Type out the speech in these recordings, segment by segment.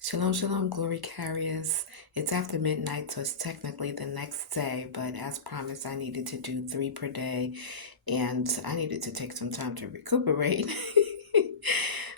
Shalom, shalom, glory carriers. It's after midnight, so it's technically the next day, but as promised, I needed to do three per day, and I needed to take some time to recuperate.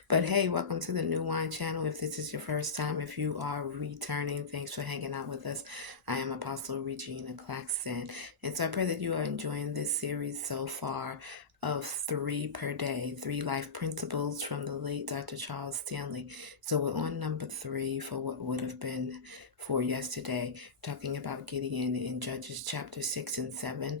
But hey, welcome to the New Wine Channel. If this is your first time, if you are returning, thanks for hanging out with us. I am Apostle Regina Claxton, and so I pray that you are enjoying this series so far of three per day, three life principles from the late Dr. Charles Stanley. So we're on number three for what would have been for yesterday, talking about Gideon in Judges chapter 6 and 7,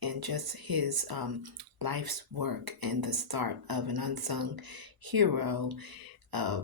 and just his life's work and the start of an unsung hero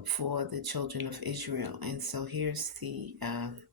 for the children of Israel. And so here's the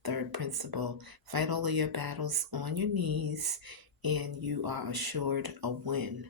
third principle: fight all of your battles on your knees, and you are assured a win.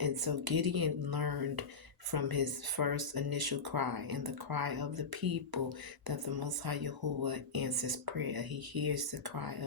And so Gideon learned from his first initial cry and the cry of the people that the Most High Yahuwah answers prayer. He hears the cry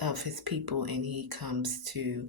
of his people, and he comes to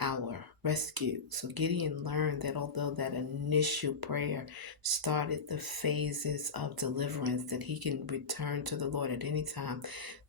our rescue. So Gideon learned that although that initial prayer started the phases of deliverance, that he can return to the Lord at any time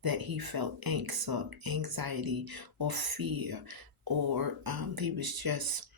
that he felt angst or anxiety or fear, or he was just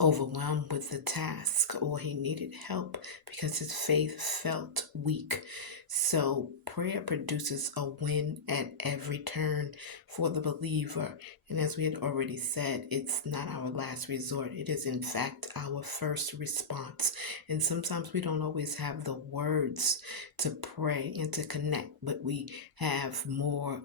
overwhelmed with the task, or he needed help because his faith felt weak. So prayer produces a win at every turn for the believer. And as we had already said, it's not our last resort. It is in fact our first response. And sometimes we don't always have the words to pray and to connect, but we have more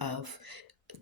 of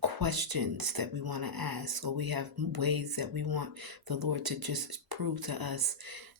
questions that we want to ask, or we have ways that we want the Lord to just prove to us,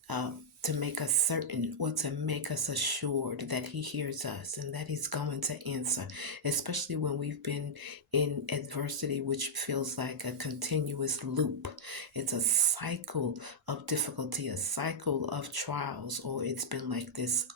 to make us certain or to make us assured that He hears us and that He's going to answer, especially when we've been in adversity, which feels like a continuous loop. It's a cycle of difficulty, a cycle of trials, or it's been like this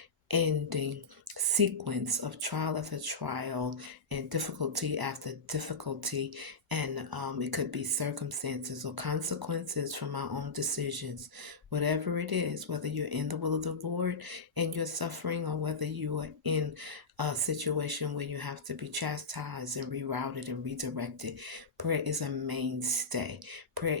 ending sequence of trial after trial and difficulty after difficulty. And it could be circumstances or consequences from our own decisions. Whatever it is, whether you're in the will of the Lord and you're suffering, or whether you are in a situation where you have to be chastised and rerouted and redirected, prayer is a mainstay. Prayer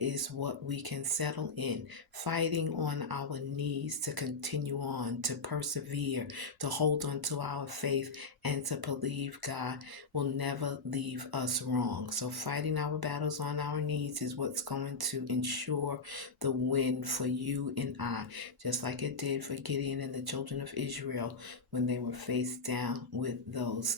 is what we can settle in, fighting on our knees to continue on, to persevere, to hold on to our faith, and to believe God will never leave us wrong. So fighting our battles on our knees is what's going to ensure the win for you and I, just like it did for Gideon and the children of Israel when they were faced down with those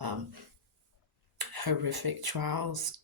um, horrific trials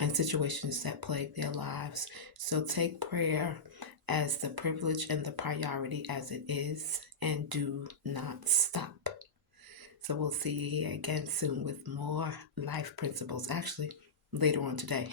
and situations that plague their lives. So take prayer as the privilege and the priority as it is, and do not stop. So we'll see you here again soon with more life principles. Actually, later on today,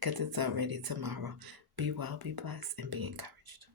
because it's already tomorrow. Be well, be blessed, and be encouraged.